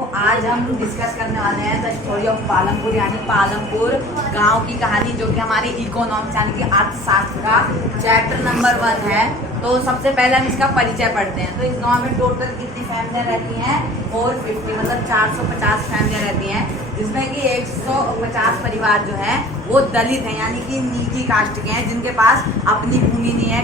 तो आज हम डिस्कस करने वाले हैं द स्टोरी ऑफ पालमपुर यानी पालमपुर गांव की कहानी, जो कि हमारी इकोनॉमिक्स यानी कि अर्थशास्त्र का चैप्टर नंबर 1 है। तो सबसे पहले हम इसका परिचय पढ़ते हैं। तो इस गांव में टोटल कितनी फैमिलियाँ रहती हैं? 450, मतलब 450 फैमिलियाँ रहती हैं, जिसमें कि 150 परिवार जो है वो दलित हैं, यानी कि नीची कास्ट के हैं, जिनके पास अपनी भूमि नहीं है,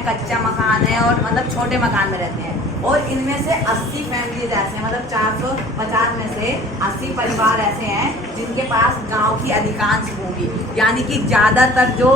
कच्चा मकान है और मतलब छोटे मकान में रहते हैं। और इनमें से 80 फैमिलीज ऐसे हैं, मतलब 450 में से 80 परिवार ऐसे हैं जिनके पास गांव की अधिकांश भूमि, यानी कि ज़्यादातर जो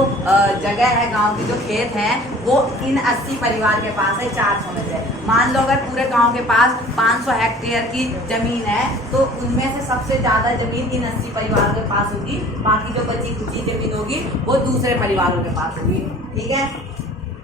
जगह है गांव की, जो खेत हैं, वो इन 80 परिवार के पास है 400 में से। मान लो अगर पूरे गांव के पास 500 हेक्टेयर की ज़मीन है, तो उनमें से सबसे ज़्यादा ज़मीन इन 80 परिवारों के पास होगी, बाकी जो बची कुची ज़मीन होगी वो दूसरे परिवारों के पास होगी। ठीक है।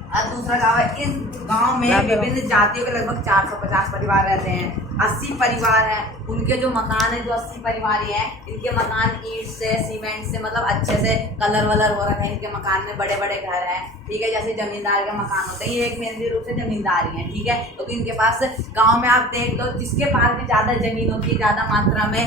अब दूसरा गाँव है। इस गांव में विभिन्न जातियों के लगभग 450 परिवार रहते हैं। 80 परिवार हैं, उनके जो मकान है, जो 80 परिवार हैं, इनके मकान ईंट से, सीमेंट से, मतलब अच्छे से कलर वलर हो रखा है। इनके मकान में बड़े बड़े घर हैं। ठीक है, जैसे जमींदार के मकान होते हैं, ये एक मेनली रूप से जमींदारी है। ठीक है, तो इनके पास गाँव में आप देख लो, जिसके पास भी ज़्यादा जमीन होती है, ज़्यादा मात्रा में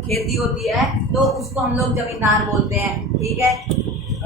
खेती होती है, तो उसको हम लोग जमींदार बोलते हैं। ठीक है।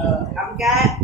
अब क्या है,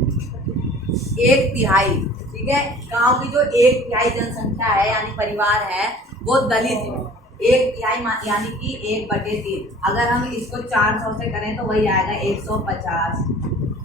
1/3, ठीक है, गांव की जो 1/3 जनसंख्या है यानी परिवार है वो दलित है। 1/3 यानी कि 1/3। अगर हम इसको 400 से करें तो वही आएगा 150।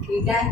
ठीक है,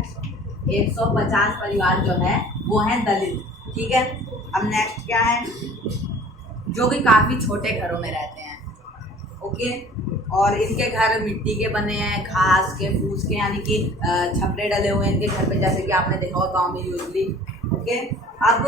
150 परिवार जो है वो है दलित। ठीक है। अब नेक्स्ट क्या है, जो कि काफ़ी छोटे घरों में रहते हैं। ओके। और इनके घर मिट्टी के बने हैं, घास के, फूस के, यानी कि छपरे डले हुए हैं इनके घर पे, जैसे कि आपने देखा होगा गाँव में यूजली। ओके। अब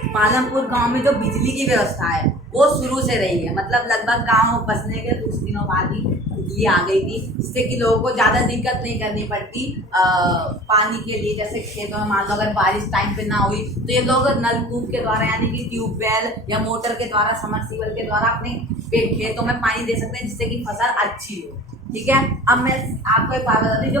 पालमपुर गांव में जो बिजली की व्यवस्था है वो शुरू से रही है, मतलब लगभग गांव बसने के कुछ दिनों बाद ही बिजली आ गई थी, जिससे कि लोगों को ज़्यादा दिक्कत नहीं करनी पड़ती पानी के लिए। जैसे खेतों में मान लो अगर बारिश टाइम पे ना हुई, तो ये लोग नलकूप के द्वारा, यानी कि ट्यूबवेल या मोटर के द्वारा, समरसीबल के द्वारा अपने खेतों में पानी दे सकते हैं, जिससे कि फसल अच्छी हो। ठीक है। अब मैं आपको एक बात बताती हूँ, जो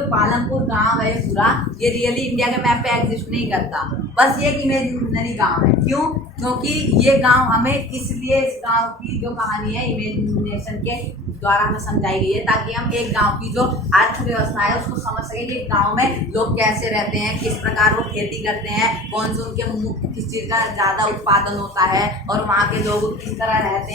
पालमपुर गांव है पूरा, ये रियली इंडिया के मैप पे एग्जिस्ट नहीं करता, बस ये एक इमेजिनरी गांव है। क्यों? क्योंकि ये गांव हमें इसलिए, इस गांव की जो कहानी है इमेजिनेशन के द्वारा हमें समझाई गई है, ताकि हम एक गांव की जो अर्थव्यवस्था है उसको समझ सकें कि गांव में लोग कैसे रहते हैं, किस प्रकार वो खेती करते हैं, कौन से उनके किस चीज़ का ज़्यादा उत्पादन होता है और वहाँ के लोग किस तरह रहते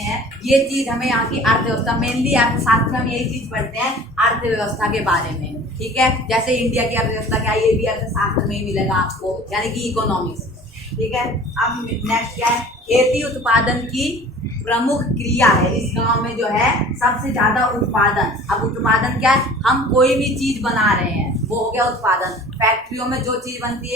हैं। ये चीज़ हमें यहाँ की अर्थव्यवस्था, मेनली अर्थशास्त्र में हम यही चीज़ पढ़ते हैं अर्थव्यवस्था के बारे में। ठीक है, जैसे इंडिया की अर्थव्यवस्था क्या है, ये भी अर्थशास्त्र में ही मिलेगा आपको, यानी कि इकोनॉमिक्स। ठीक है। अब नेक्स्ट क्या है, खेती उत्पादन की प्रमुख क्रिया है इस गांव में, जो है सबसे ज्यादा उत्पादन। अब उत्पादन क्या है, हम कोई भी चीज बना रहे हैं वो हो गया उत्पादन। फैक्ट्रियों में जो चीज बनती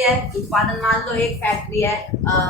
है उत्पादन, मान लो एक फैक्ट्री है,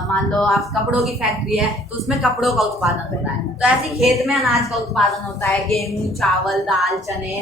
मान लो आप कपड़ों की फैक्ट्री है, तो उसमें कपड़ों का उत्पादन होता है। तो ऐसे खेत में अनाज का उत्पादन होता है, गेहूं, चावल, दाल, चने,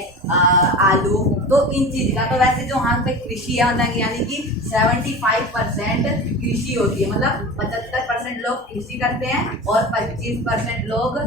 आलू, तो इन चीज का। तो वैसे जो यहाँ पे कृषि है, मतलब यानी कि 75% कृषि होती है, मतलब 75% लोग कृषि करते हैं और 25% लोग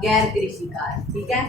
गैर कृषि कार्य। ठीक है,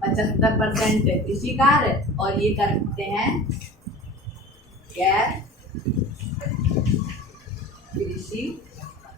75% कृषि कार्य और ये करते हैं गैर कृषि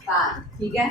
कार्य। ठीक है।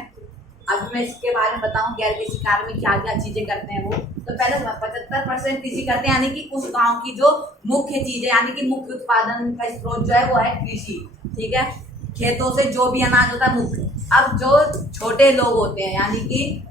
अब मैं इसके बारे में बताऊं गैर कृषि कार्य में क्या क्या चीजें करते हैं वो। तो पहले 75% कृषि करते हैं, यानी कि उस गांव की जो मुख्य चीज है, यानी कि मुख्य उत्पादन का स्रोत जो है वो है कृषि। ठीक है, खेतों से जो भी अनाज होता है मुख्य। अब जो छोटे लोग होते हैं, यानी कि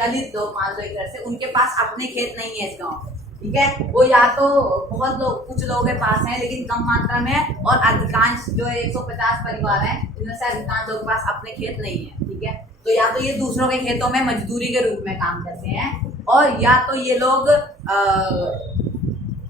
दलित लोग, मान लो इधर से, उनके पास अपने खेत नहीं है इस गाँव में। ठीक है, वो या तो बहुत लोग, कुछ लोगों के पास है लेकिन कम मात्रा में है, और अधिकांश जो 150 परिवार हैं इनमें से अधिकांश लोगों के पास अपने खेत नहीं है। ठीक है, तो या तो ये दूसरों के खेतों में मजदूरी के रूप में काम करते हैं, और या तो ये लोग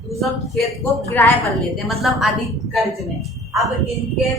दूसरों के खेत को किराए पर लेते हैं, मतलब अधिक कर्ज में। अब इनके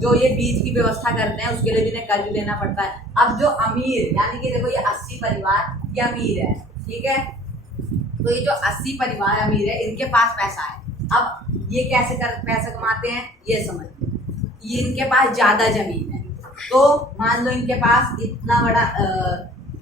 जो ये बीज की व्यवस्था करते हैं उसके लिए भी इन्हें कर्ज लेना पड़ता है। अब जो अमीर, यानी कि देखो ये 80 परिवार ये अमीर है। ठीक है, तो ये जो 80 परिवार अमीर है, इनके पास पैसा है। अब ये कैसे पैसे कमाते हैं ये समझ, ये इनके पास ज़्यादा जमीन है, तो मान लो इनके पास इतना बड़ा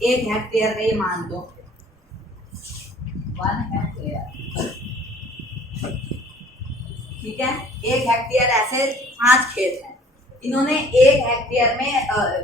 1 हेक्टेयर है, ये मान लो 1 हेक्टेयर। ठीक है, 1 हेक्टेयर ऐसे 5 खेत हैं। इन्होंने 1 हेक्टेयर में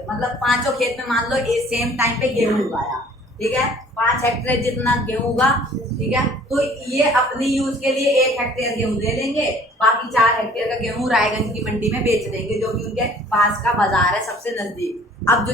मतलब 5 खेत में मान लो सेम टाइम पे गेहूं उगाया। ठीक है, 5 हेक्टेयर जितना गेहूं उगा, ठीक है। तो ये अपनी यूज के लिए 1 हेक्टेयर गेहूं ले लेंगे, बाकी 4 हेक्टेयर का गेहूं रायगंज की मंडी में बेच देंगे, जो कि उनके पास का बाजार है सबसे नजदीक। अब जो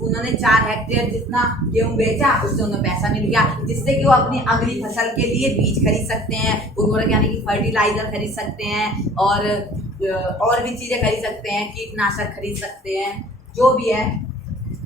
उन्होंने 4 हेक्टेयर जितना गेहूं बेचा, उससे उन्हें पैसा मिल गया, जिससे कि वो अपनी अगली फसल के लिए बीज खरीद सकते हैं, उर्वरक यानी कि फर्टिलाइजर खरीद सकते हैं, और भी चीजें खरीद सकते हैं, कीटनाशक खरीद सकते हैं, जो भी है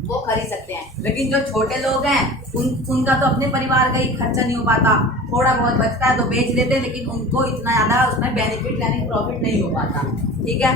वो खरीद सकते हैं। लेकिन जो छोटे लोग हैं उनका तो अपने परिवार का ही खर्चा नहीं हो पाता, थोड़ा बहुत बचता है तो बेच देते हैं, लेकिन उनको इतना ज़्यादा उसमें बेनिफिट यानी प्रॉफिट नहीं हो पाता, ठीक है।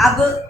अब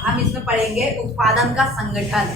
हम इसमें पढ़ेंगे उत्पादन का संगठन।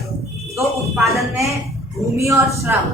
तो उत्पादन में भूमि और श्रम,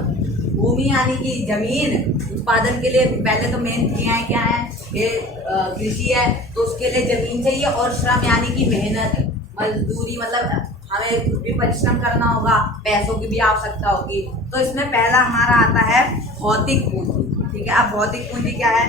भूमि यानी कि जमीन, उत्पादन के लिए पहले तो मेन क्रियाएं क्या है, ये कृषि है, तो उसके लिए जमीन चाहिए, और श्रम यानी कि मेहनत, मजदूरी, मतलब हमें खुद भी परिश्रम करना होगा, पैसों की भी आवश्यकता होगी। तो इसमें पहला हमारा आता है भौतिक पूंजी, ठीक है। अब भौतिक पूंजी क्या है,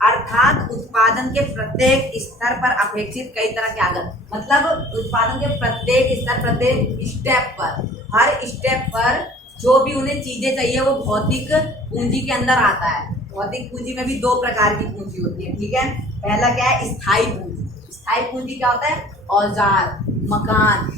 अर्थात उत्पादन के प्रत्येक स्तर पर अपेक्षित कई तरह के आगत, मतलब उत्पादन के प्रत्येक स्तर, प्रत्येक स्टेप पर, हर स्टेप पर जो भी उन्हें चीजें चाहिए वो भौतिक पूंजी के अंदर आता है। भौतिक पूंजी में भी 2 प्रकार की पूंजी होती है, ठीक है। पहला क्या है, स्थायी पूंजी। स्थायी पूंजी क्या होता है, औजार, मकान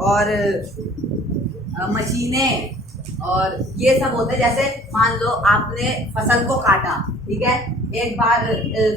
और मशीनें, और ये सब होते हैं। जैसे मान लो आपने फसल को काटा, ठीक है, एक बार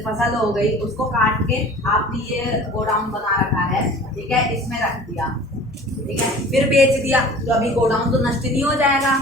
फसल हो गई, उसको काट के आपने ये गोडाउन बना रखा है, ठीक है, इसमें रख दिया, ठीक है, फिर बेच दिया, तो अभी गोडाउन तो नष्ट नहीं हो जाएगा,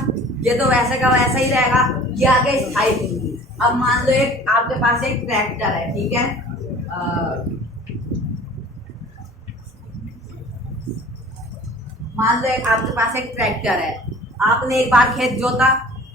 ये तो वैसे का वैसा ही रहेगा। ये आ गया स्थायी पूंजी। अब मान लो एक आपके पास एक ट्रैक्टर है, ठीक है, मान लो आपके पास एक ट्रैक्टर है, आपने एक बार खेत जोता,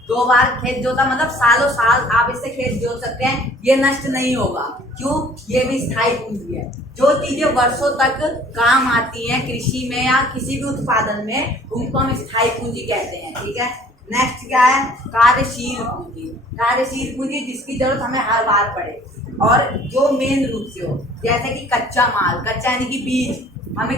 2 बार खेत जोता, मतलब सालों साल आप इससे खेत जोत सकते हैं, ये नष्ट नहीं होगा। क्यों, ये भी स्थायी पूंजी है। जो चीजें वर्षों तक काम आती हैं कृषि में या किसी भी उत्पादन में, उनको हम स्थायी पूंजी कहते हैं, ठीक है। नेक्स्ट क्या है, कार्यशील पूंजी। कार्यशील पूंजी जिसकी जरूरत हमें हर बार पड़े, और जो मेन रूप से हो, जैसे कि कच्चा माल, कच्चा यानी कि बीज, हमें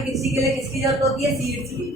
कृषि के लिए किसकी जरूरत होती है, सीड्स की,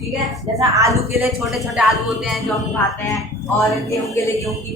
ठीक है। जैसा आलू के लिए छोटे छोटे आलू होते हैं जो हम खाते हैं, और गेहूं के लिए गेहूं की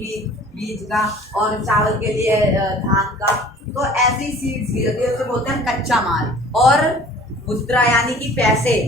बीज का, और चावल के लिए धान का, तो ऐसी सीड्स की होती है, उसको बोलते हैं कच्चा माल। और मुद्रा यानी कि पैसे,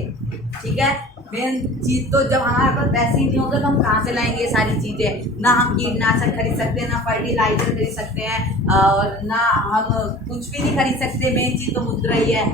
ठीक है। मेन चीज तो जब हमारे पास पैसे ही नहीं होंगे तो हम कहाँ से लाएंगे ये सारी चीजें, ना हम कीटनाशक खरीद सकते हैं, ना फर्टिलाइजर खरीद सकते हैं, और ना हम कुछ भी नहीं खरीद सकते। मेन चीज तो मुद्रा ही है।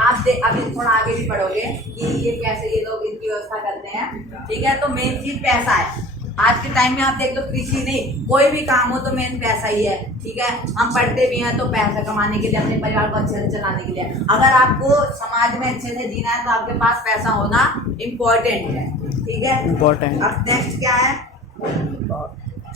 आप अभी थोड़ा आगे भी पढ़ोगे कि ये कैसे ये लोग इनकी व्यवस्था करते हैं, ठीक है। तो मेन चीज पैसा है। आज के टाइम में आप देख लो, कृषि नहीं कोई भी काम हो तो मेन पैसा ही है, ठीक है। हम पढ़ते भी हैं तो पैसा कमाने के लिए, अपने परिवार को अच्छे से चलाने के लिए। अगर आपको समाज में अच्छे से जीना है तो आपके पास पैसा होना इम्पोर्टेंट है, ठीक है, इम्पोर्टेंट। अब नेक्स्ट क्या है,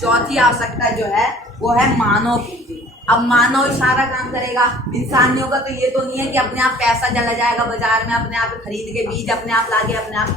चौथी आवश्यकता जो है वो है मानव पूंजी। अब मानव ही सारा काम करेगा, इंसान नहीं होगा तो ये तो नहीं है कि अपने आप पैसा चला जाएगा बाजार में, अपने आप खरीद के बीज अपने आप लाके अपने आप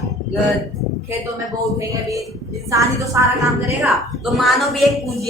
खेतों में बो उठेंगे बीज, इंसान ही तो सारा काम करेगा। तो मानव भी एक पूंजी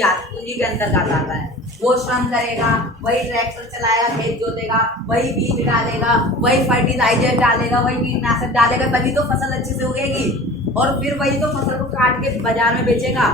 के अंतर्गत आता है। वो श्रम करेगा, वही ट्रैक्टर चलाएगा, खेत जोतेगा, वही बीज डालेगा, वही फर्टिलाइजर डालेगा, वही कीटनाशक डालेगा, तभी तो फसल अच्छे से उगेगी, और फिर वही तो फसल को काट के बाजार में बेचेगा।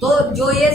तो जो ये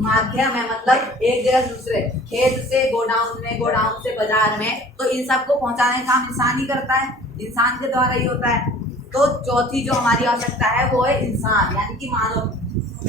माध्यम है, मतलब एक जगह से दूसरे, खेत से गोडाउन में, गोडाउन से बाजार में, तो इन सबको पहुंचाने का काम इंसान ही करता है, इंसान के द्वारा ही होता है। तो चौथी जो हमारी आवश्यकता है वो है इंसान यानी कि मानव,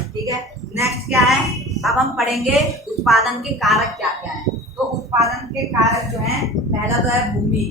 ठीक है। नेक्स्ट क्या है, अब हम पढ़ेंगे उत्पादन के कारक क्या क्या है। तो उत्पादन के कारक जो हैं, पहला तो है भूमि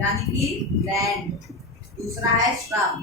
यानी कि लैंड, दूसरा है श्रम,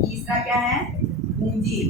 तीसरा क्या है पूंजी,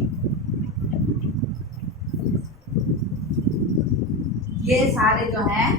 ये सारे जो हैं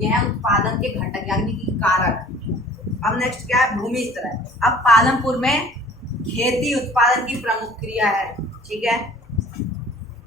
ये हैं उत्पादन के घटक यानी कि कारक। अब नेक्स्ट क्या है, भूमि स्तर है। अब पालमपुर में खेती उत्पादन की प्रमुख क्रिया है, ठीक है।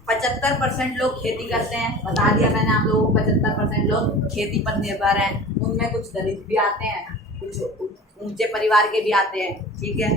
75% लोग खेती करते हैं, बता दिया मैंने आप लोगों को, 75% लोग खेती पर निर्भर हैं। उनमें कुछ दलित भी आते हैं, कुछ ऊंचे परिवार के भी आते हैं, ठीक है।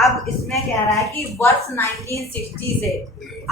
अब इसमें कह रहा है कि वर्ष 1960 से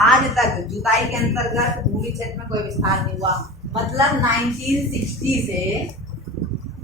आज तक जुताई के अंतर्गत भूमि क्षेत्र में कोई विस्तार नहीं हुआ। मतलब 1960 से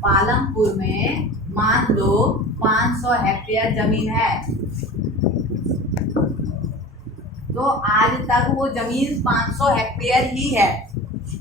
पालमपुर में मान लो 500 हेक्टेयर जमीन है, तो आज तक वो जमीन 500 हेक्टेयर ही है।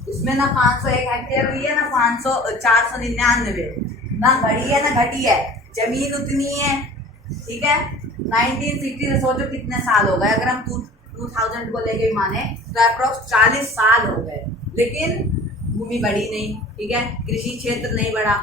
इसमें ना 501 हेक्टेयर हुई है, ना 500 499, ना बढ़ी है ना घटी है, जमीन उतनी है। ठीक है, 1960 से सोचो कितने साल हो गए, अगर हम 2000 को लेके माने तो अप्रोक्स 40 साल हो गए, लेकिन भूमि बढ़ी नहीं। ठीक है, कृषि क्षेत्र नहीं बढ़ा।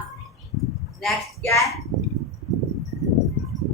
नेक्स्ट क्या है,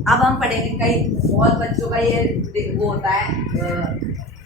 अब हम पढ़ेंगे कई बहुत बच्चों का ये वो होता है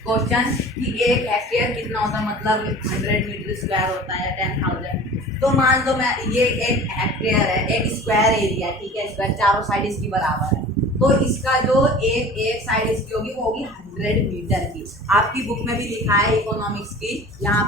क्वेश्चन कि 1 हेक्टेयर कितना होता है, मतलब 100 मीटर स्क्वायर होता है या 10,000। तो मान लो मैं ये 1 हेक्टेयर है, एक स्क्वायर एरिया, ठीक है, स्क्वायर चारों साइड इसकी बराबर है, तो इसका जो एक साइड इसकी होगी वो होगी 100 मीटर की। आपकी बुक में भी लिखा है इकोनॉमिक्स की, यहाँ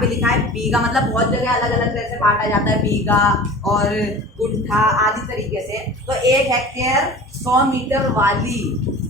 पे लिखा है बीघा, मतलब बहुत जगह अलग अलग तरह से बांटा जाता है, बीघा और गुंठा आदि तरीके से। तो 1 हेक्टेयर 100 मीटर वाली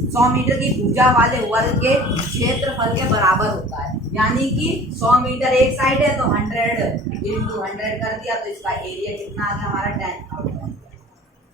100 मीटर की भुजा वाले वर्ग के क्षेत्रफल के बराबर होता है। यानी कि 100 मीटर एक साइड है तो 100 इंटू 100 कर दिया, तो इसका एरिया कितना आ गया हमारा 10,000।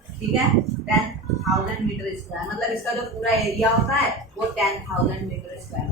ठीक है, 10,000 मीटर स्क्वायर, मतलब इसका जो पूरा एरिया होता है वो 10,000 मीटर स्क्वायर,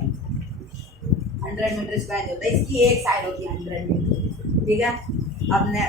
100 मीटर स्क्वायर होता है, इसकी एक साइड होती है 100 मीटर। ठीक है, अपने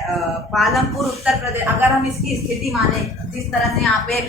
पालमपुर उत्तर प्रदेश, अगर हम इसकी स्थिति माने जिस तरह से यहाँ पे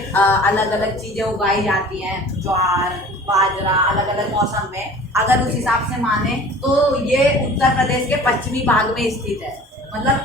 अलग अलग चीज़ें उगाई जाती हैं, ज्वार बाजरा अलग अलग मौसम में, अगर उस हिसाब से माने तो ये उत्तर प्रदेश के पश्चिमी भाग में स्थित है। मतलब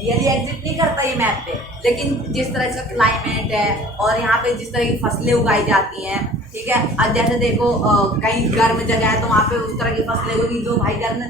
यदि एग्जिट नहीं करता ये मैप पे, लेकिन जिस तरह से क्लाइमेट है और यहाँ पे जिस तरह की फसलें उगाई जाती हैं, ठीक है, अब जैसे देखो कहीं गर्म जगह है तो वहाँ पे उस तरह की फसलें होगी जो भाई गर्म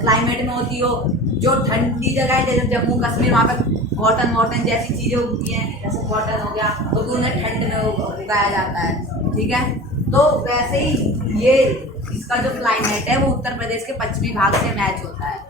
क्लाइमेट में होती हो। जो ठंडी जगह है जैसे जम्मू कश्मीर, वहाँ पे कॉटन जैसी चीज़ें उगती हैं, जैसे कॉटन हो गया तो उन्हें ठंड में उगाया जाता है। ठीक है, तो वैसे ही ये इसका जो क्लाइमेट है वो उत्तर प्रदेश के पश्चिमी भाग से मैच होता है।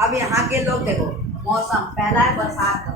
अब यहाँ के लोग देखो, मौसम पहला है बरसात का,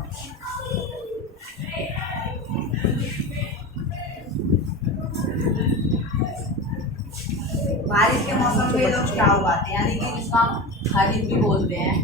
बारिश के मौसम में ये लोग क्या उगाते हैं, यानी कि जिसको हम खरीफ भी बोलते हैं,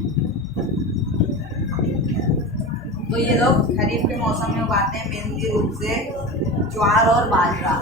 तो ये लोग खरीफ के मौसम में उगाते हैं मेनली रूप से ज्वार और बाजरा।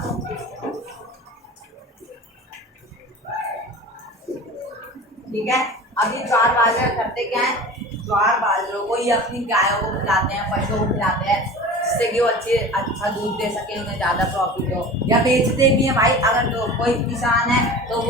ठीक है, अब ये ज्वार बाजरा करते क्या है, ज्वार बाजरों को ये अपनी गायों को खिलाते हैं, पशुओं को खिलाते हैं, जिससे कि वो अच्छा दूध दे सके, उन्हें ज़्यादा प्रॉफिट हो, या बेचते भी हैं भाई। अगर तो कोई किसान है तो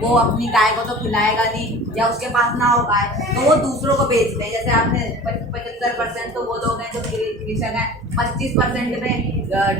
वो अपनी गाय को तो खिलाएगा नहीं, या उसके पास ना हो गाय तो वो दूसरों को बेचते हैं। जैसे आपने 75% तो वो लोग हैं जो कृषक हैं, 25% में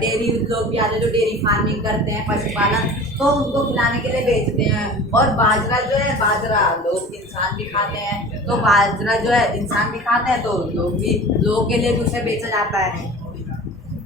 डेयरी लोग भी आते हैं जो डेयरी फार्मिंग करते हैं, पशुपालन, तो उनको खिलाने के लिए बेचते हैं। और बाजरा जो है, बाजरा लोग इंसान भी खाते हैं, तो बाजरा जो है इंसान भी खाते हैं तो लोगों के लिए भी उसे बेचा जाता है।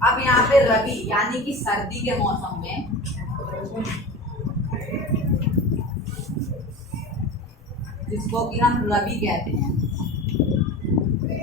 अब यहाँ पे रबी यानी कि सर्दी के मौसम में जिसको कि हम रबी कहते हैं,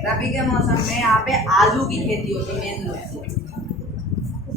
रबी के मौसम में यहाँ पे आलू की खेती होती है। मेन रूप से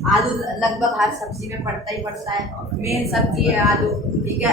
आलू लगभग हर सब्जी में पड़ता ही पड़ता है, मेन सब्जी है आलू। ठीक है,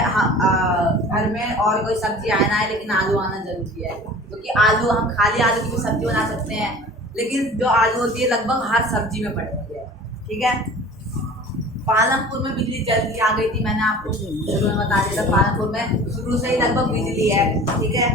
घर में और कोई सब्जी आए ना आए लेकिन आलू आना जरूरी है, क्योंकि आलू हम खाली आलू की भी सब्जी बना सकते हैं, लेकिन जो आलू होती है लगभग हर सब्जी में पड़ती है। ठीक है, पालमपुर में बिजली जल्दी आ गई थी, मैंने आपको शुरू में बता दिया था, पालमपुर में शुरू से ही लगभग बिजली है। ठीक है,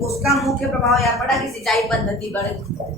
उसका मुख्य प्रभाव यह पड़ा कि सिंचाई पद्धति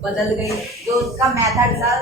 बदल गई, जो उसका मेथड था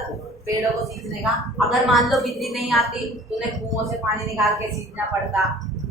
पेड़ों को सींचने का। अगर मान लो बिजली नहीं आती तो उन्हें कुओं से पानी निकाल के सींचना पड़ता,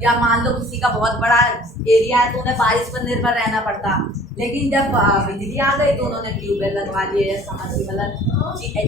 या मान लो किसी का बहुत बड़ा एरिया है तो उन्हें बारिश पर निर्भर रहना पड़ता। लेकिन जब बिजली आ गई तो उन्होंने ट्यूबवेल लगवा लिए, समरसीबल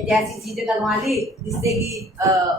जैसी चीज़ें लगवा ली, जिससे कि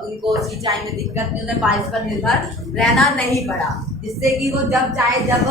उनको सिंचाई में दिक्कत नहीं, उन्हें बारिश पर निर्भर रहना नहीं पड़ा, जिससे कि वो जब चाहे जब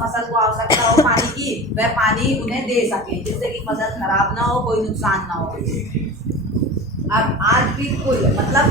फसल को आवश्यकता हो पानी की वह पानी उन्हें दे सके, जिससे कि फसल खराब ना हो, कोई नुकसान ना हो। अब आज भी कुल मतलब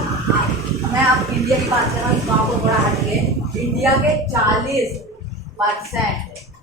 मैं अब इंडिया की बात कर रहा हूँ, इस गाँव को थोड़ा हटके, इंडिया के 40%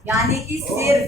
यानी कि सिर्फ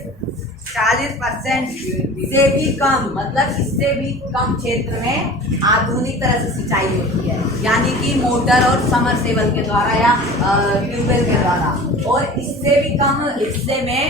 40% से भी कम, मतलब इससे भी कम क्षेत्र में आधुनिक तरह से सिंचाई होती है, यानी कि मोटर और समरसेबल के द्वारा या ट्यूबवेल के द्वारा। और इससे भी कम हिस्से में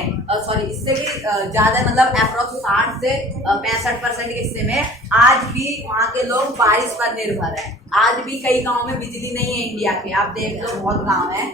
इससे भी ज़्यादा, मतलब अप्रोक्स 60 से 65% के हिस्से में आज भी वहाँ के लोग बारिश पर निर्भर है। आज भी कई गाँव में बिजली नहीं है इंडिया के, आप देख लो बहुत गाँव है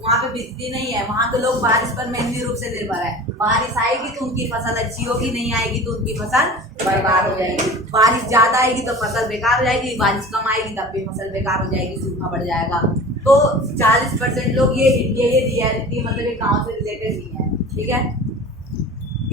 वहाँ पे बिजली नहीं है, वहाँ के लोग बारिश पर मेनली रूप से निर्भर है। बारिश आएगी तो उनकी फसल अच्छी होगी, नहीं आएगी तो उनकी फसल बर्बाद हो जाएगी। बारिश ज्यादा आएगी तो फसल बेकार हो जाएगी, बारिश कम आएगी तब भी फसल बेकार हो जाएगी, सूखा बढ़ जाएगा। तो 40% लोग ये रियलिटी, मतलब ये गाँव से रिलेटेड ही है, ठीक है।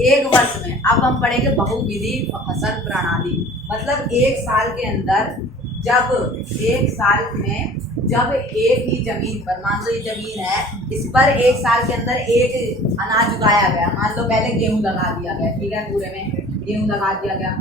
एक वर्ष में अब हम पढ़ेंगे बहुविधि फसल प्रणाली, मतलब एक साल के अंदर एक साल में जब एक ही जमीन पर, मान लो ये जमीन है, इस पर एक साल के अंदर एक अनाज उगाया गया, मान लो पहले गेहूं लगा दिया गया, ठीक है, पूरे में गेहूं लगा दिया गया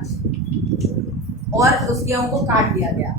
और उस गेहूं को काट दिया गया।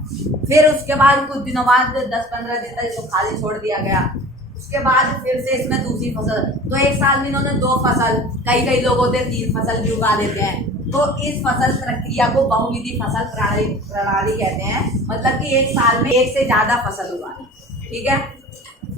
फिर उसके बाद कुछ दिनों बाद 10-15 दिन तक इसको खाली छोड़ दिया गया। उसके बाद फिर से इसमें दूसरी फसल, तो एक साल में इन्होंने 2 फसल, कई लोग होते हैं 3 फसल भी उगा देते हैं। तो इस फसल प्रक्रिया को बहुविधि फसल प्रणाली कहते हैं, मतलब कि एक साल में एक से ज़्यादा फसल उगाना, ठीक है।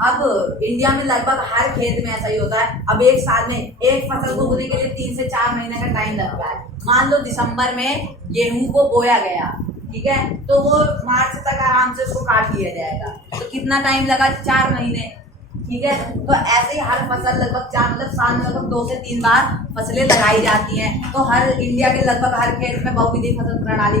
अब इंडिया में लगभग हर खेत में ऐसा ही होता है। अब एक साल में एक फसल को उगने के लिए 3 से 4 महीने का टाइम लगता है। मान लो दिसंबर में गेहूं को बोया गया, ठीक है, तो वो मार्च तक आराम से उसको काट लिया जाएगा, तो कितना टाइम लगा? 4 महीने, ठीक है। तो ऐसे ही हर फसल लगभग 4, मतलब साल में लगभग 2 से 3 बार फसलें लगाई जाती हैं। तो हर इंडिया के लगभग हर खेत में बहुविधि फसल प्रणाली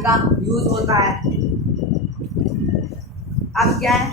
का यूज होता है। अब क्या है,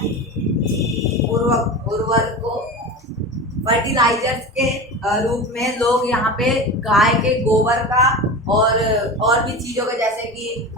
उर्वरकों फर्टिलाइजर्स के रूप में लोग यहाँ पे गाय के गोबर का और भी चीज़ों के, जैसे कि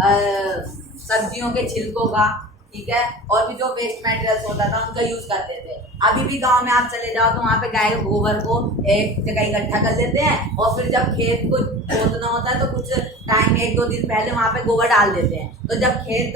सब्जियों के छिलकों का, ठीक है, और भी जो वेस्ट मटेरियल्स होता था उनका यूज करते थे। अभी भी गांव में आप चले जाओ तो वहाँ पे गाय के गोबर को एक जगह इकट्ठा कर लेते हैं और फिर जब खेत को जोतना होता है तो कुछ टाइम 1-2 दिन पहले वहाँ पे गोबर डाल देते हैं। तो जब खेत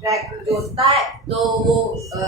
ट्रैक्टर जोतता है तो वो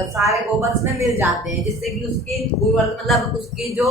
सारे गोबर उसमें मिल जाते हैं, जिससे कि उसकी उर्वरक, मतलब उसकी जो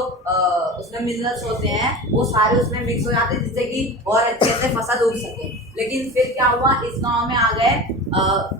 उसमें मिनरल्स होते हैं वो सारे उसमें मिक्स हो जाते हैं, जिससे कि और अच्छे से फसल उग सके। लेकिन फिर क्या हुआ, इस गाँव में आ गए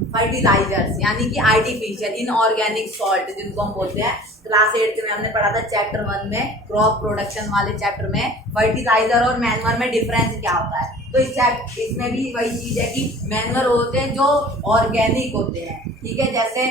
फर्टिलाइजर्स, यानी कि आर्टिफिशियल इनऑर्गेनिक सॉल्ट, जिनको हम बोलते हैं। क्लास 8 में हमने पढ़ा था चैप्टर 1 में, क्रॉप प्रोडक्शन वाले चैप्टर में, फर्टिलाइजर और मैन्योर में डिफरेंस क्या होता है। तो इसमें भी वही चीज़ है कि मैन्योर होते हैं जो ऑर्गेनिक होते हैं, ठीक है, जैसे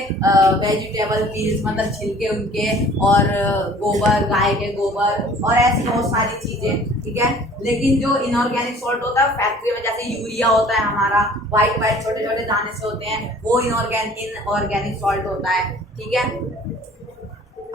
वेजिटेबल पील्स, मतलब छिलके उनके, और गोबर, गाय के गोबर, और ऐसी बहुत सारी चीज़ें, ठीक है। लेकिन जो इनऑर्गेनिक सॉल्ट होता है फैक्ट्री में, जैसे यूरिया होता है हमारा, वाइट छोटे छोटे दाने से होते हैं, वो इनऑर्गेनिक सॉल्ट होता है, ठीक है।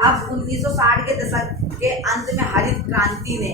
अब 1960 के दशक के अंत में हरित क्रांति ने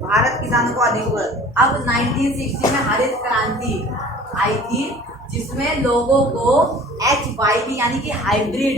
भारत किसानों को अधिक, अब 1960 में हरित क्रांति आई थी, जिसमें लोगों को HYP यानी कि हाइब्रिड,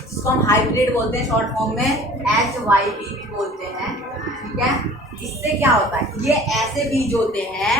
जिसको हम हाइब्रिड बोलते हैं शॉर्ट फॉर्म में, HYP भी बोलते हैं, ठीक है। इससे क्या होता है, ये ऐसे बीज होते हैं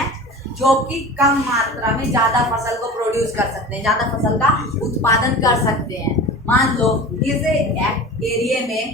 जो कि कम मात्रा में ज़्यादा फसल को प्रोड्यूस कर सकते हैं, ज़्यादा फसल का उत्पादन कर सकते हैं। मान लो इस एरिया में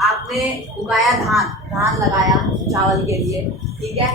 आपने उगाया धान लगाया चावल के लिए, ठीक है।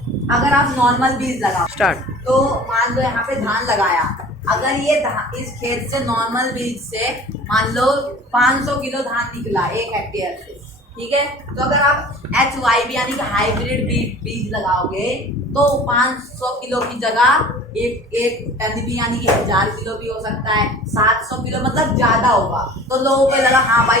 अगर आप नॉर्मल बीज लगाओ तो मान लो यहाँ पे धान लगाया, अगर ये इस खेत से नॉर्मल बीज से मान लो 500 किलो धान निकला 1 हेक्टेयर से, ठीक है। तो अगर आप HYP यानी कि हाइब्रिड बीज लगाओगे तो 500 किलो की जगह एक टन भी, यानी कि 1000 किलो भी हो सकता है, 700 किलो, मतलब ज़्यादा होगा। तो लोगों को लगा हाँ भाई,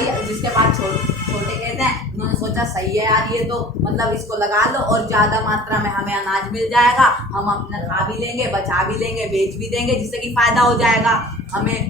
जिसके पास छोटे खेत हैं उन्होंने सोचा सही है यार, ये तो मतलब इसको लगा लो और ज़्यादा मात्रा में हमें अनाज मिल जाएगा, हम अपना खा भी लेंगे, बचा भी लेंगे, बेच भी देंगे, जिससे कि फ़ायदा हो जाएगा हमें।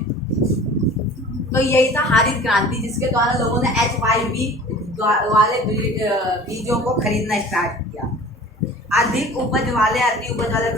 तो यही था हरित क्रांति, जिसके द्वारा लोगों ने HYP वाले बीजों को खरीदना स्टार्ट किया, अधिक उपज वाले, अति उपज वाले।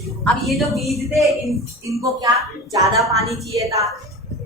अब ये जो बीज थे इनको क्या ज़्यादा पानी चाहिए था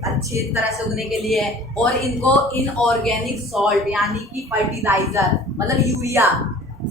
अच्छी तरह से उगने के लिए, और इनको इनऑर्गेनिक सॉल्ट यानी कि फर्टिलाइजर, मतलब यूरिया,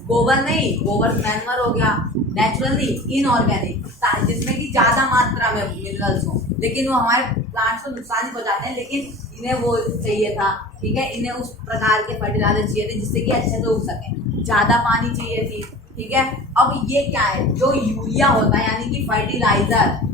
गोबर नहीं, गोबर मैन्योर हो गया, नेचुरल नहीं, इनऑर्गेनिक, जिसमें कि ज़्यादा मात्रा में मिनरल्स हो, लेकिन वो हमारे प्लांट्स को नुकसान ही पहुंचाते हैं, लेकिन इन्हें वो चाहिए था, ठीक है, इन्हें उस प्रकार के फर्टिलाइजर चाहिए थे जिससे कि अच्छे से उग सकें। ज़्यादा पानी चाहिए थी। ठीक है, अब ये क्या है, जो यूरिया होता है यानी कि फर्टिलाइजर,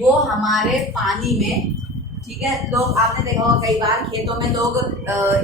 वो हमारे पानी में, ठीक है, लोग आपने देखा होगा कई बार खेतों में लोग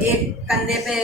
एक कंधे पे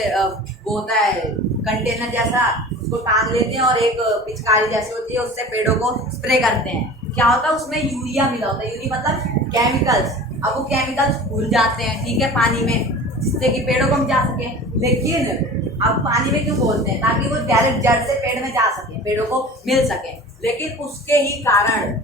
वो होता है कंटेनर जैसा, उसको टांग लेते हैं और एक पिचकारी जैसी होती है, उससे पेड़ों को स्प्रे करते हैं। क्या होता है उसमें यूरिया मिला होता है, यूरिया मतलब केमिकल्स। अब वो केमिकल्स घुल जाते हैं, ठीक है, पानी में, जिससे कि पेड़ों को हम जा सके। लेकिन अब पानी में क्यों बोलते हैं, ताकि वो डायरेक्ट जड़ से पेड़ में जा सके, पेड़ों को मिल सके। लेकिन उसके ही कारण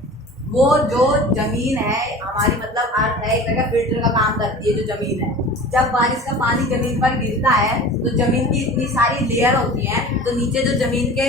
वो जो जमीन है हमारी, मतलब अर्थ है, एक तरह का फिल्टर का काम करती है जो जमीन है। जब बारिश का पानी जमीन पर गिरता है तो जमीन की इतनी सारी लेयर होती हैं, तो नीचे जो जमीन के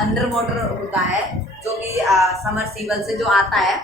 अंडर वाटर होता है, जो कि समरसीबल से जो आता है,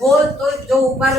वो तो जो ऊपर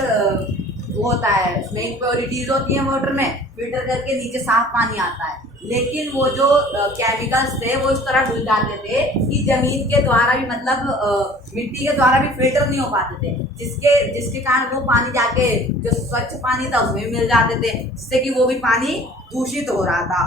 वो होता है, उसमें इम्प्योरिटीज होती हैं वाटर में, फिल्टर करके नीचे साफ पानी आता है। लेकिन वो जो केमिकल्स थे वो इस तरह घुल जाते थे कि जमीन के द्वारा भी, मतलब मिट्टी के द्वारा भी फिल्टर नहीं हो पाते थे, जिसके कारण वो पानी जाके जो स्वच्छ पानी था उसमें भी मिल जाते थे, जिससे कि वो भी पानी दूषित हो रहा था।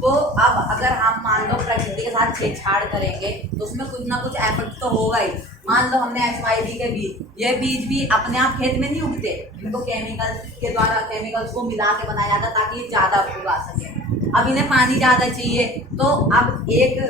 तो अब अगर हम मान लो प्रकृति के साथ छेड़छाड़ करेंगे तो उसमें कुछ ना कुछ एफर्ट तो होगा ही। मान लो हमने HYB के बीज, ये बीज भी अपने आप खेत में नहीं उगते, इनको केमिकल्स के द्वारा, केमिकल्स को मिला के बनाया जाता ताकि ये ज़्यादा उगा सके। अब इन्हें पानी ज़्यादा चाहिए, तो अब एक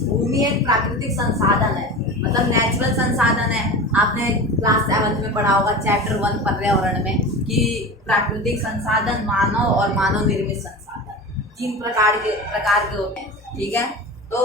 भूमि एक प्राकृतिक संसाधन है, मतलब नेचुरल संसाधन है। आपने क्लास 7 में पढ़ा होगा चैप्टर 1 पर्यावरण में कि प्राकृतिक संसाधन, मानव और मानव निर्मित संसाधन, 3 प्रकार के होते हैं। ठीक है, तो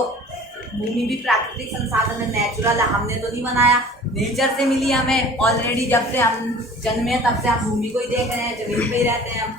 भूमि भी प्राकृतिक संसाधन है, नेचुरल है, हमने तो नहीं बनाया, नेचर से मिली हमें ऑलरेडी। जब से हम जन्मे तब से हम भूमि को ही देख रहे हैं, जमीन पे ही रहते हैं हम,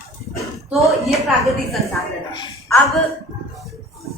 तो ये प्राकृतिक संसाधन है। अब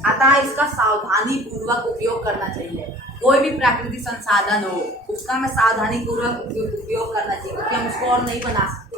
अतः इसका सावधानी पूर्वक उपयोग करना चाहिए। कोई भी प्राकृतिक संसाधन हो उसका हमें सावधानी पूर्वक उपयोग करना चाहिए, क्योंकि हम उसको और नहीं बना सकते।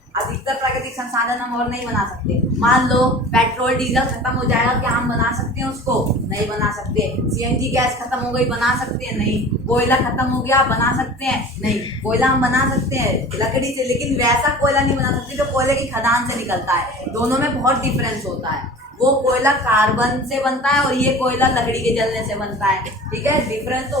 अधिकतर प्राकृतिक संसाधन हम और नहीं बना सकते। मान लो पेट्रोल डीजल खत्म हो जाएगा, क्या हम बना सकते हैं उसको? नहीं बना सकते। CNG गैस खत्म हो गई, बना सकते हैं? नहीं। कोयला खत्म हो गया, बना सकते हैं? नहीं। कोयला हम बना सकते हैं लकड़ी से, लेकिन वैसा कोयला नहीं बना सकते जो कोयले की खदान से निकलता है। दोनों में बहुत डिफरेंस होता है। वो कोयला कार्बन से बनता है और ये कोयला लकड़ी के जलने से बनता है। ठीक है, डिफरेंस तो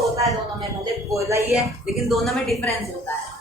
होता है दोनों में, मुझे कोयला ही है लेकिन दोनों में डिफरेंस होता है।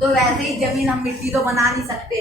तो वैसे ही जमीन, हम मिट्टी तो बना नहीं सकते।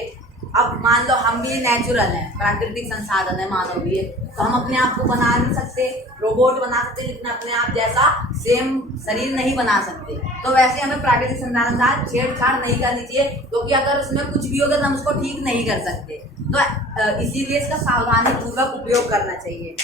अब मान लो हम भी नेचुरल हैं, प्राकृतिक संसाधन है, मानव भी है, तो हम अपने आप को बना नहीं सकते। रोबोट बना सकते लेकिन अपने आप जैसा सेम शरीर नहीं बना सकते। तो वैसे हमें प्राकृतिक संसाधन का छेड़छाड़ नहीं करनी चाहिए, क्योंकि अगर उसमें कुछ भी होगा तो हम उसको ठीक नहीं कर सकते। तो इसीलिए इसका सावधानी पूर्वक उपयोग करना चाहिए।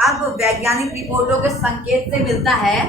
अब वैज्ञानिक रिपोर्टों के संकेत से मिलता है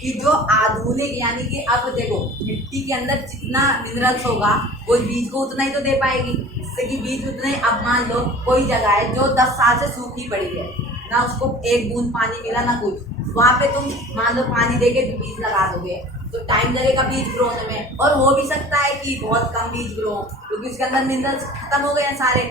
कि जो आधुनिक, यानी कि अब देखो मिट्टी के अंदर जितना मिनरल्स होगा वो बीज को उतना ही तो दे पाएगी, जिससे कि बीज उतने। अब मान लो कोई जगह है जो 10 साल से सूखी पड़ी है, ना उसको एक बूंद पानी मिला ना कुछ, वहाँ पे तुम मान लो पानी देके बीज लगा दोगे तो टाइम लगेगा बीज ग्रो होने में, और हो भी सकता है कि बहुत कम बीज ग्रो हो क्योंकि उसके अंदर मिनरल्स खत्म हो गए हैं सारे।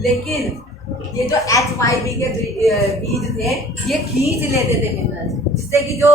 लेकिन ये जो HYB के बीज थे ये खींच लेते थे मिनरल्स, जिससे कि जो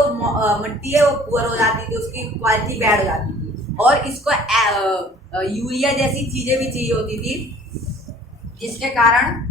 मिट्टी है वो पुअर हो जाती थी, उसकी क्वालिटी बैड हो जाती थी। और इसको यूरिया जैसी चीज़ें भी चाहिए होती थी, जिसके कारण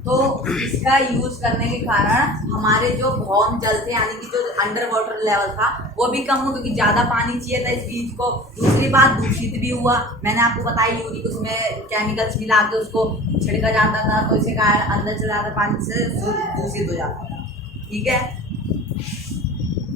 तो इसका यूज करने के कारण हमारे जो भौम जल थे, यानी कि जो अंडर वाटर लेवल था वो भी कम हो, क्योंकि ज़्यादा पानी चाहिए था इस बीज को। दूसरी बात, दूषित भी हुआ। मैंने आपको बताया यूरिक उसमें केमिकल्स मिला के उसको छिड़का जाता था, तो इसके कारण अंदर चला जाता, पानी से दूषित हो जाता था। ठीक है,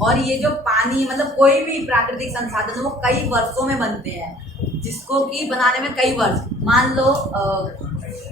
और ये जो पानी, मतलब कोई भी प्राकृतिक संसाधन वो कई वर्षों में बनते हैं, जिसको कि बनाने में कई वर्ष। मान लो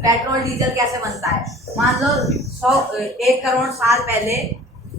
पेट्रोल डीजल कैसे बनता है, मान लो 1 करोड़ साल पहले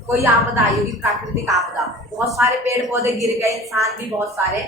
कोई आपदा आई होगी, प्राकृतिक आपदा, बहुत सारे पेड़ पौधे गिर गए, इंसान भी बहुत सारे,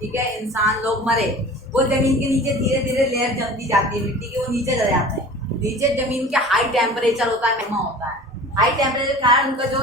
ठीक है, इंसान लोग मरे। वो जमीन के नीचे धीरे धीरे लेयर जमती जाती है मिट्टी की, वो नीचे चले जाते हैं। नीचे जमीन के हाई टेम्परेचर होता है, मैग्मा होता है। हाई टेम्परेचर के कारण उनका जो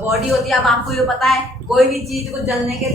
बॉडी होती है, अब आपको ये पता है कोई भी चीज़ को जलने के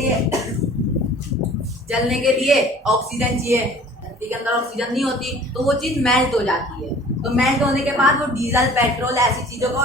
लिए ऑक्सीजन चाहिए, धरती के अंदर ऑक्सीजन नहीं होती तो वो चीज़ मेल्ट हो जाती है। तो मेल्ट होने के बाद वो डीजल, पेट्रोल ऐसी चीज़ों को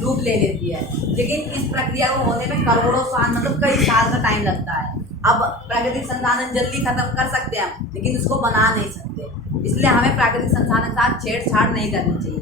रूप ले लेती है। लेकिन इस प्रक्रिया को होने में करोड़ों साल, मतलब कई साल का टाइम लगता है। अब प्राकृतिक संसाधन जल्दी खत्म कर सकते हैं हम, लेकिन उसको बना नहीं सकते, इसलिए हमें प्राकृतिक संसाधन के साथ छेड़छाड़ नहीं करनी चाहिए।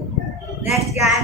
नेक्स्ट क्या है,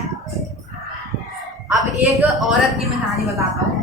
अब एक औरत की मैं कहानी बताता हूँ।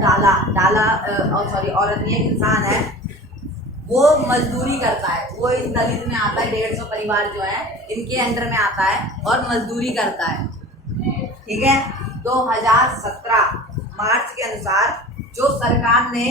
औरत नहीं, एक इंसान है, वो मजदूरी करता है। वो इस दलित में आता है, 150 परिवार जो है इनके अंडर में आता है और मजदूरी करता है। ठीक है, 2017 मार्च के अनुसार जो सरकार ने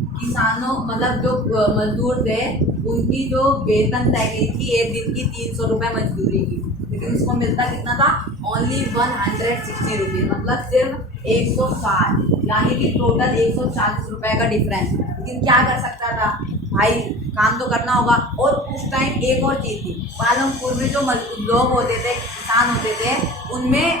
किसानों मतलब जो मजदूर थे उनकी जो वेतन तय की थी एक दिन की 300 रुपये मजदूरी की, लेकिन उसको मिलता कितना था, ओनली 160 रुपीज़, मतलब सिर्फ 160, यानी कि टोटल 140 रुपये का डिफरेंस। लेकिन क्या कर सकता था भाई, काम तो करना होगा। और उस टाइम एक और चीज़ थी, पालमपुर में जो लोग होते थे, किसान होते थे, उनमें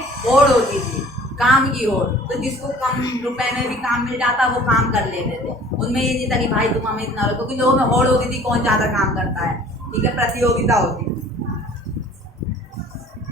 होड़ होती थी, काम की होड़। तो जिसको कम रुपए में भी काम मिल जाता वो काम कर लेते थे। उनमें ये नहीं था कि भाई तुम हमें इतना रखो, क्योंकि लोगों में होड़ होती थी कौन ज़्यादा काम करता है। ठीक है, प्रतियोगिता होती थी।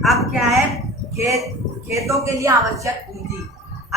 अब क्या है, खेतों के लिए आवश्यक पूंजी।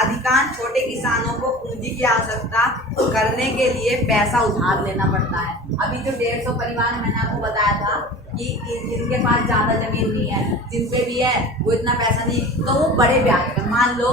अधिकांश छोटे किसानों को पूंजी की आवश्यकता करने के लिए पैसा उधार लेना पड़ता है। अभी जो 150 परिवार है, मैंने आपको बताया था कि जिनके पास ज़्यादा ज़मीन नहीं है, जिन पे भी है वो इतना पैसा नहीं, तो वो बड़े ब्याज पर, मान लो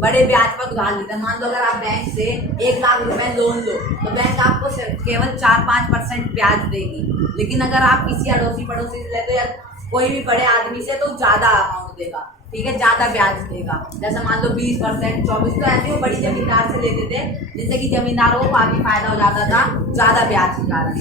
बड़े ब्याज पर उधार लेते हैं। मान लो अगर आप बैंक से 1 लाख रुपए लोन लो तो बैंक आपको केवल 4-5% ब्याज देगी। लेकिन अगर आप किसी अड़ोसी पड़ोसी से लेते या कोई भी बड़े आदमी से तो ज़्यादा अमाउंट देगा। ठीक है, ज़्यादा ब्याज देगा, जैसे मान लो 20%, 24%। तो ऐसे वो बड़ी जमींदार से लेते थे, जिससे कि जमींदारों को काफ़ी फायदा हो जाता था ज़्यादा ब्याज के कारण।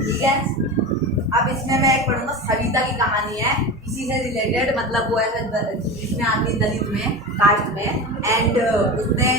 ठीक है, अब इसमें मैं एक पढ़ूंगा, सविता की कहानी है, इसी से रिलेटेड। मतलब वो ऐसा इसमें आदमी दलित में कास्ट में, एंड उसने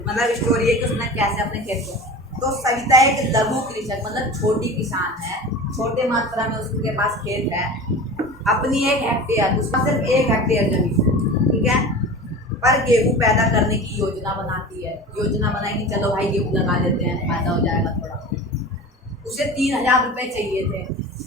मतलब स्टोरी है कि उसने कैसे अपने खेत को। तो सविता एक लघु कृषक मतलब छोटी किसान है, छोटे मात्रा में उसके पास खेत है, अपनी 1 हेक्टेयर, उसका सिर्फ 1 हेक्टेयर जमीन। ठीक है, पर गेहूं पैदा करने की योजना बनाती है। योजना बनाई कि चलो भाई गेहूं लगा लेते हैं, फायदा हो जाएगा थोड़ा। उसे 3000 रुपये चाहिए थे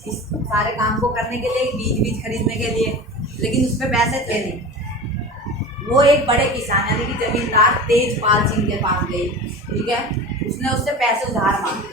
इस सारे काम को करने के लिए, बीज खरीदने के लिए, लेकिन उस पर पैसे थे नहीं। वो एक बड़े किसान यानी कि जमींदार तेजपाल सिंह के पास गई। ठीक है, उसने उससे पैसे उधार मांगे,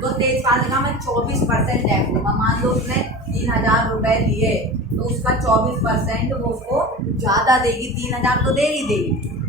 तो तेजपाल ने कहा मैं 24% टैक्स दूंगा। मान लो उसने 3000 रुपये दिए तो उसका 24% वो उसको ज़्यादा देगी, 3000 तो देगी,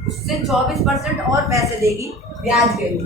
उससे 24% और पैसे देगी ब्याज के लिए।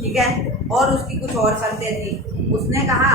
ठीक है, और उसकी कुछ और शर्तें थी। उसने कहा,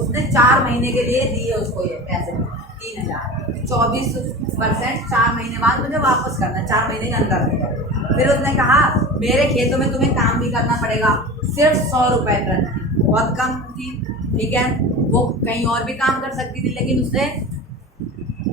उसने 4 महीने के लिए दिए उसको ये पैसे 3000, 24%, 4 महीने बाद मुझे वापस करना है, 4 महीने के अंदर। फिर उसने कहा मेरे खेतों में तुम्हें काम भी करना पड़ेगा, सिर्फ 100 रुपये प्रति, बहुत कम थी। ठीक है, वो कहीं और भी काम कर सकती थी, लेकिन उसे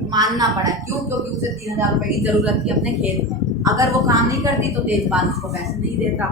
मानना पड़ा। क्यों? क्योंकि उसे 3000 रुपये की ज़रूरत थी अपने खेत में। अगर वो काम नहीं करती तो तेजपाल उसको पैसे नहीं देता।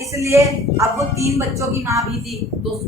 इसलिए अब वो 3 बच्चों की माँ भी थी, तो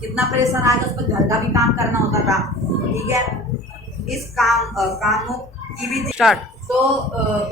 कितना प्रेशर आ गया, उस पर घर का भी काम करना होता था। ठीक है, इस काम की भी स्टार्ट। तो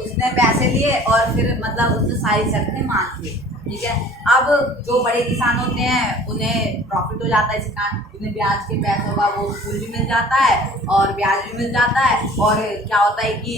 उसने पैसे लिए और फिर मतलब उसने सारी शर्तें मान ली। ठीक है, अब जो बड़े किसान होते हैं उन्हें प्रॉफिट हो जाता है इस काम, उन्हें ब्याज के पैसों का वो फूल भी मिल जाता है और ब्याज भी मिल जाता है। और क्या होता है कि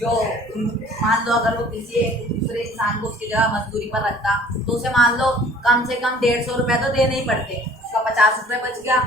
जो मान लो अगर वो किसी एक दूसरे इंसान को उसकी जगह मजदूरी पर रखता तो उसे मान लो कम से कम 150 रुपये तो देने ही पड़ते, उसका 50 रुपये बच गया,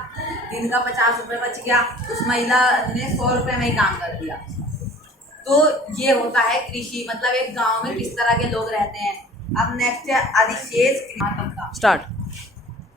दिन का 50 रुपये बच गया, उस महिला ने 100 रुपये में ही काम कर दिया। तो ये होता है कृषि, मतलब एक गांव में किस तरह के लोग रहते हैं। अब नेक्स्ट है अधिशेष स्टार्ट।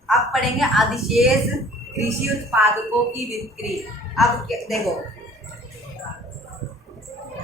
अब पढ़ेंगे अधिशेष कृषि उत्पादकों की बिक्री। अब देखो,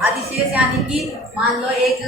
अधिशेष यानी कि मान लो एक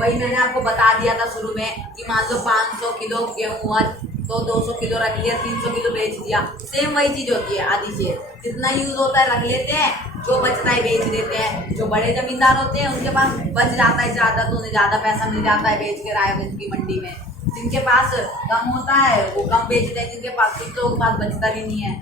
वही मैंने आपको बता दिया था शुरू में कि मान लो 500 किलो गेहूँ हुआ तो 200 किलो रख लिया, 300 किलो बेच दिया। सेम वही चीज़ होती है अधिशेष, जितना यूज़ होता है रख लेते हैं, जो बचता है बेच देते हैं। जो बड़े जमींदार होते हैं उनके पास बच जाता है ज़्यादा, तो उन्हें ज़्यादा पैसा मिल जाता है बेच के रायगंज की मंडी में। जिनके पास कम होता है वो कम बेचते हैं, जिनके पास कुछ लोगों के पास बचता भी नहीं है।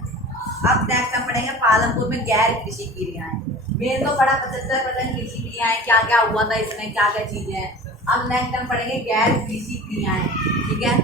अब नेक्स्ट हम पढ़ेंगे पालमपुर में गैर कृषि क्रियाएं। मेन तो पढ़ा 75% कृषि क्रियाएं, क्या क्या हुआ था इसमें, क्या क्या चीज़ें हैं। अब नेक्स्ट हम पढ़ेंगे गैर कृषि क्रियाएं। ठीक है,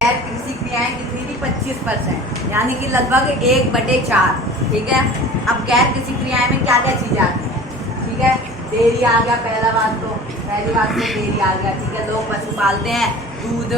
गैर कृषि क्रियाएं कितनी थी, 25%, यानी कि लगभग 1/4। ठीक है, अब गैर कृषि क्रियाएं में क्या क्या चीज़ें आती हैं। ठीक है, डेयरी आ गया, पहली बात तो डेयरी आ गया। ठीक है, लोग पशु पालते हैं दूध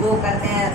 वो करते हैं,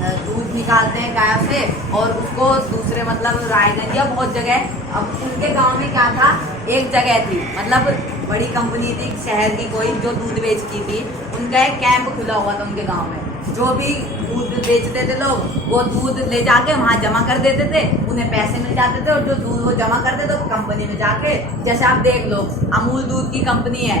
दूध निकालते हैं गायों से और उसको दूसरे मतलब रायगंज या बहुत जगह। अब उनके गांव में क्या था, एक जगह थी मतलब बड़ी कंपनी थी शहर की कोई जो दूध बेचती थी, उनका एक कैंप खुला हुआ था उनके गांव में। जो भी दूध बेचते थे लोग वो दूध ले जाके वहाँ जमा कर देते थे, उन्हें पैसे मिल जाते थे और जो दूध वो जमा करते थे वो कंपनी में जाके, जैसे आप देख लो अमूल दूध की कंपनी है,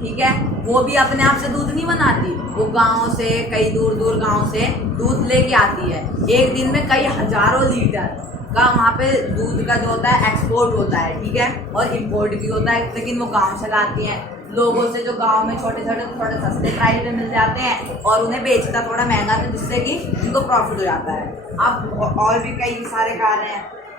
ठीक है, वो भी अपने आप से दूध नहीं बनाती, वो गाँव से कई दूर दूर गाँव से दूध लेके आती है। एक दिन में कई हजारों लीटर का वहाँ पे दूध का जो होता है एक्सपोर्ट होता है, ठीक है, और इम्पोर्ट भी होता है, लेकिन वो गाँव से लाती हैं लोगों से जो गांव में छोटे छोटे थोड़े सस्ते प्राइस में मिल जाते हैं और उन्हें बेचता थोड़ा महंगा था, जिससे कि उनको प्रॉफिट हो जाता है। अब और भी कई सारे कार्य हैं,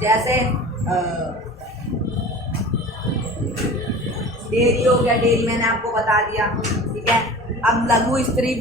जैसे डेयरी हो गया, डेयरी मैंने आपको बता दिया, ठीक है। अब लघु स्त्री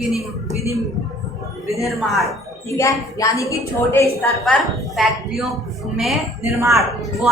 विनिर्माण, ठीक है, यानी कि छोटे स्तर पर फैक्ट्रियों में निर्माण। वो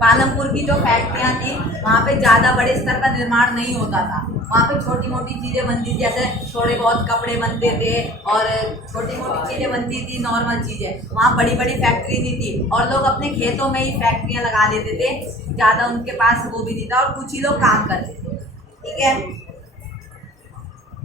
पालमपुर की जो फैक्ट्रियाँ थी वहाँ पे ज़्यादा बड़े स्तर का निर्माण नहीं होता था, वहाँ पे छोटी मोटी चीज़ें बनती थी, जैसे थोड़े बहुत कपड़े बनते थे और छोटी मोटी चीज़ें बनती थी, नॉर्मल चीज़ें। वहाँ बड़ी बड़ी फैक्ट्री नहीं थी और लोग अपने खेतों में ही फैक्ट्रियाँ लगा लेते थे, ज़्यादा उनके पास वो भी नहीं था और कुछ ही लोग काम करते थे, ठीक है।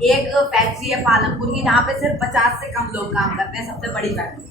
एक फैक्ट्री है पालमपुर की जहाँ पे सिर्फ 50 से कम लोग काम करते हैं, सबसे बड़ी फैक्ट्री।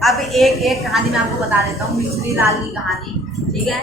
अब एक कहानी मैं आपको बता देता हूँ, मिश्री लाल की कहानी, ठीक है।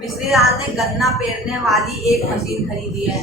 मिश्री लाल ने गन्ना पेरने वाली एक मशीन खरीदी है,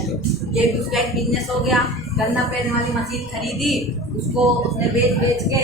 ये भी उसका एक बिजनेस हो गया। गन्ना पेरने वाली मशीन खरीदी, उसको उसने बेच के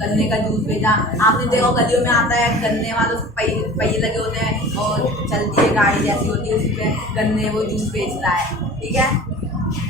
गन्ने का जूस बेचा। आपने देखो गलियों में आता है गन्ने वालों पहिए लगे होते हैं और चलती है गाड़ी जैसी होती है, उसी पे गन्ने वो जूस बेचता है, ठीक है।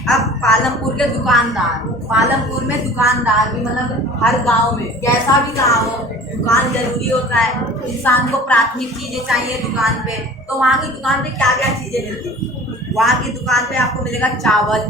अब पालमपुर के दुकानदार, पालमपुर में दुकानदार भी मतलब हर गांव में कैसा भी गांव हो दुकान जरूरी होता है, इंसान को प्राथमिक चीज़ें चाहिए दुकान पे। तो वहाँ की दुकान पे क्या क्या चीज़ें मिलती, वहाँ की दुकान पे आपको मिलेगा चावल,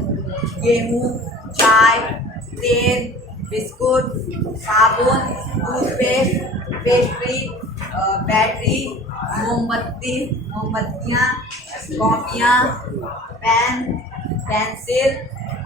गेहूँ, चाय, तेल, बिस्कुट, साबुन, टूथपेस्ट, पेस्ट्री, बैटरी, मोमबत्तियाँ, कॉपियाँ, पेन, पेंसिल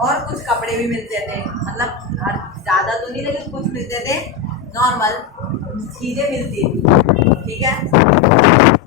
और कुछ कपड़े भी मिलते थे, मतलब हर ज़्यादा तो नहीं लेकिन कुछ मिलते थे, नॉर्मल चीज़ें मिलती थी, ठीक है।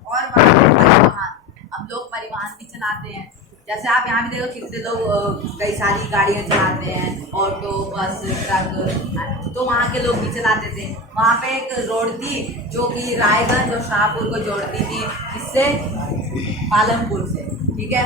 और परिवहन, अब लोग परिवहन भी चलाते हैं, जैसे आप यहाँ भी देखो कितने लोग कई सारी गाड़ियाँ चलाते हैं, ऑटो, बस, ट्रक, तो वहाँ के लोग भी चलाते थे। वहाँ पे एक रोड थी जो कि रायगंज और शाहपुर को जोड़ती थी, इससे पालमपुर से, ठीक है।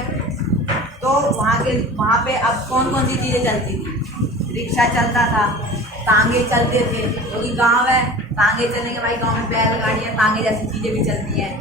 तो वहाँ पे अब कौन कौन सी चीज़ें चलती थी, रिक्शा चलता था, तांगे चलते थे, क्योंकि गांव है, तांगे चलने के भाई गांव में बैलगाड़ियाँ, तांगे जैसी चीज़ें भी चलती हैं,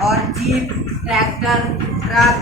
और जीप, ट्रैक्टर, ट्रक,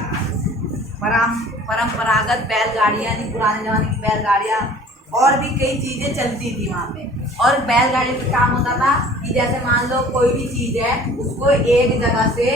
परंपरागत बैलगाड़ियाँ यानी पुराने ज़माने की बैलगाड़ियाँ, और भी कई चीज़ें चलती थी वहाँ पे। और बैलगाड़ी का काम होता था कि जैसे मान लो कोई भी चीज़ है उसको एक जगह से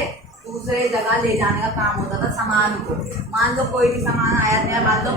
दूसरे जगह ले जाने का काम होता था, सामान को। मान लो कोई भी सामान आया था, मान लो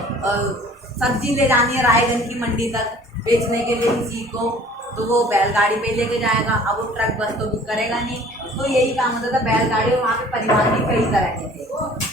सब्जी ले जानी है रायगंज की मंडी तक बेचने के लिए किसी को, तो वो बैलगाड़ी पे लेके जाएगा। अब वो ट्रक बस तो बुक करेगा नहीं, तो यही काम होता था बैलगाड़ी। और वहाँ पे परिवहन भी कई तरह के थे।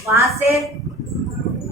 वहाँ से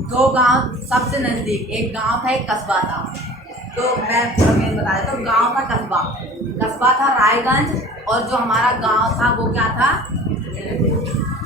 दो गांव सबसे नज़दीक, एक गांव था एक कस्बा था, तो मैं बता देता हूँ। गांव था कस्बा था रायगंज, और जो हमारा गांव था वो क्या था,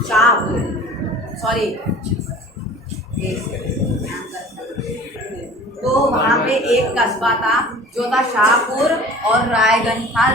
शाहपुर, सॉरी। तो वहाँ पे एक कस्बा था जो था शाहपुर, और रायगंज था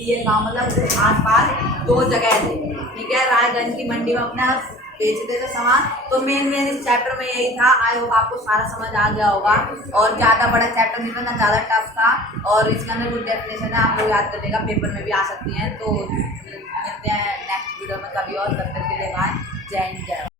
ये गाँव, मतलब आसपास दो जगह थे, ठीक है। रायगंज की मंडी में अपना बेचते थे सामान। तो मेन इस चैप्टर में यही था। आई होप आपको सारा समझ आ गया होगा, और ज़्यादा बड़ा चैप्टर नहीं था ना, ज़्यादा टफ था, और इसके अंदर कुछ डेफिनेशन है, आप लोग याद करने का, पेपर में भी आ सकती हैं। तो मिलते हैं नेक्स्ट वीडियो में कभी और, तब तक के लिए बाय, जय हिंद, जय।